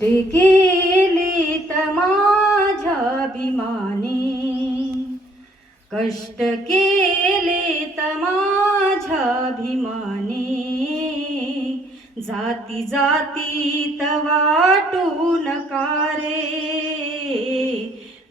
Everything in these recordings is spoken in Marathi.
केले तर माझ्याभिमाने, कष्ट केले तर माझ्याभिमाने, जाती जातीत वाटू नका रे,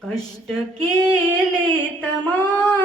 कष्ट केले तर माझ्याभिमाने,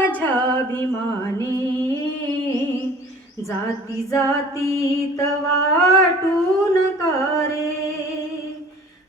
जाती जातीत वाटू नका रे,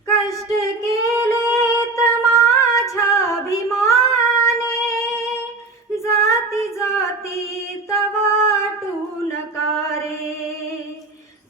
कष्ट केले तर माझ्याभिमाने, जाती जातीत वाटू नका रे,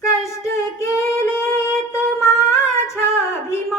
कष्ट केले तर माझ्याभिमाने,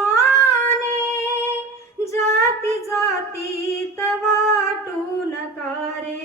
जाती जातीत वाटू नका रे,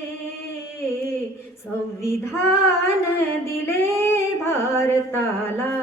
संविधान दिले भारताला,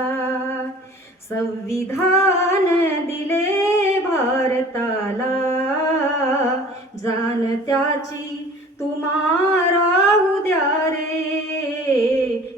संविधान दिले भारताला, जाण त्याची तुम्हा राहू द्या रे,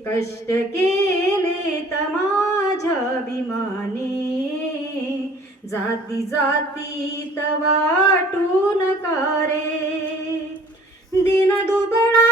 कष्ट केले तर माझ्याभिमाने, जाती जातीत वाटू नका रे, दिन दुबळा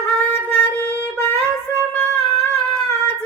हा गरीब समाज,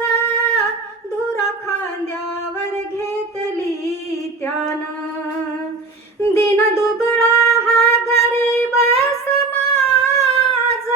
धुर खांद्यावर घेतली त्यानं, दिन दुबळा हा गरीब समाज,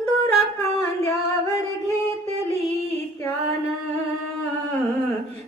धुर खांद्यावर घेतली त्यानं,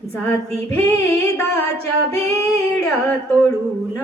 जाती भेदाच्या बेड्या तोडून,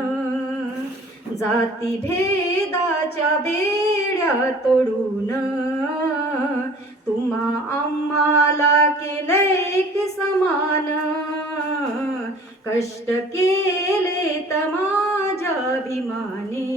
जाती भेदाच्या बेड्या तोडून, तुम्हा आम्हाला केलंय एक समान, कष्ट केले तर माझ्याभिमाने,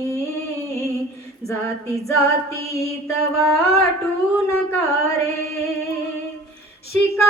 जाती जातीत वाटू नका रे, शिका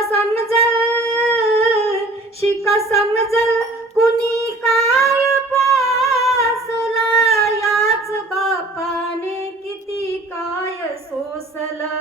समजल कुणी काय पोसला, याच बापाने किती काय सोसला,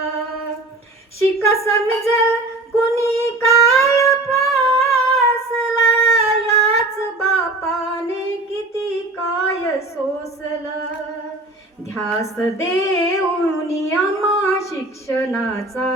शिका समजल कुणी काय पोसला, याच बापाने किती काय सोसला, ध्यास देऊनी आम्हा शिक्षणाचा,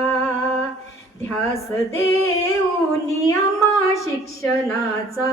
ध्यास देऊनी आम्हा शिक्षणाचा,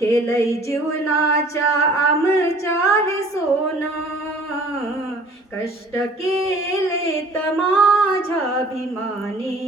केलंय जीवनाच्या आमच्या हे सोनं, कष्ट केले तर माझ्याभिमाने,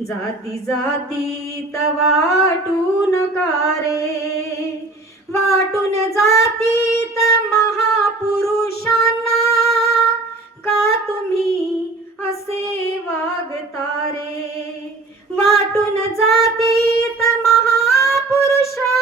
जाती जातीत वाटू नका रे, वाटून जातीत महापुरुषांना, का तुम्ही असे वागता रे, वाटून जातीत महापुरुषांना,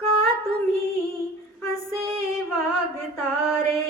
का तुम्ही असे वागता रे,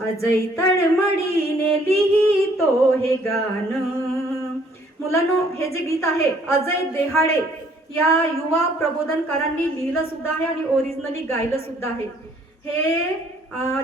अजय तळमळीने लिहितो हे गाणं. मुलांनो, हे जे गीत आहे अजय देहाडे या युवा प्रबोधनकारांनी लिहिलं सुद्धा आहे आणि ओरिजिनली गायलं सुद्धा आहे. हे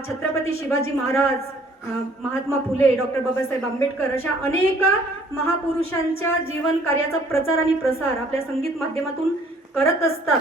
छत्रपती शिवाजी महाराज, महात्मा फुले, डॉक्टर बाबासाहेब आंबेडकर अशा अनेक महापुरुषांच्या जीवन कार्याचा प्रचार आणि प्रसार आपल्या संगीत माध्यमातून करत असतात.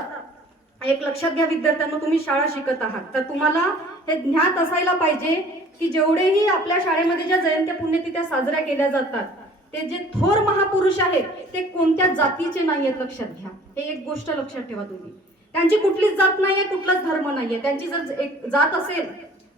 एक लक्षात घ्या विद्यार्थ्यांनो, तुम्ही शाळा शिकत आहात तर तुम्हाला हे ज्ञात असायला पाहिजे की जेवढेही आपल्या शाळेमध्ये ज्या जयंत्या पुण्यतिथ्या साजऱ्या केल्या जातात ते जे थोर महापुरुष आहेत ते कोणत्या जातीचे नाही आहेत. लक्षात घ्या, हे एक गोष्ट लक्षात ठेवा तुम्ही. त्यांची कुठलीच जात नाहीये, कुठलाच धर्म नाहीये. त्यांची जर एक जात असेल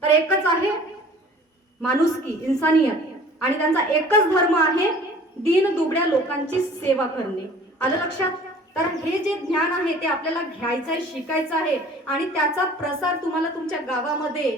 तर एकच आहे, माणुसकी, इन्सानियत. आणि त्यांचा एकच धर्म आहे, दीन दुबळ्या लोकांची सेवा करणे. आलं लक्षात? तर हे जे ज्ञान आहे ते आपल्याला घ्यायचं आहे, शिकायचं आहे आणि त्याचा प्रसार तुम्हाला तुमच्या गावामध्ये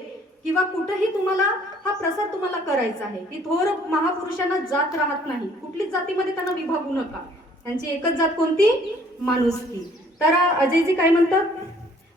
किंवा कुठेही तुम्हाला हा प्रसार तुम्हाला करायचा आहे. की थोर महापुरुषांना जात राहत नाही, कुठलीच जातीमध्ये त्यांना विभागू नका. त्यांची एकच जात कोणती? माणुसकी. तर अजयजी काय म्हणतात?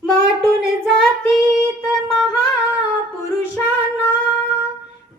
वाटून जातीत महापुरुषांना,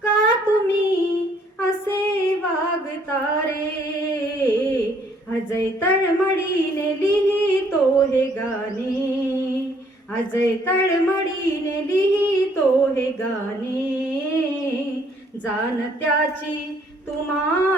का तुम्ही असे वागता रे. अजय तळमळीने लिहितो हे गाणे, अजय तळमळीने लिहितो हे गाणे. जाण त्याची तुम्हा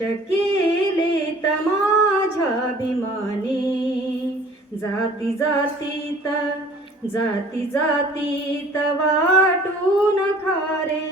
कष्ट केले त माझ्याभिमाने, जाती जातीत जाती जातीत वाटून खारे.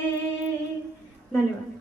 धन्यवाद.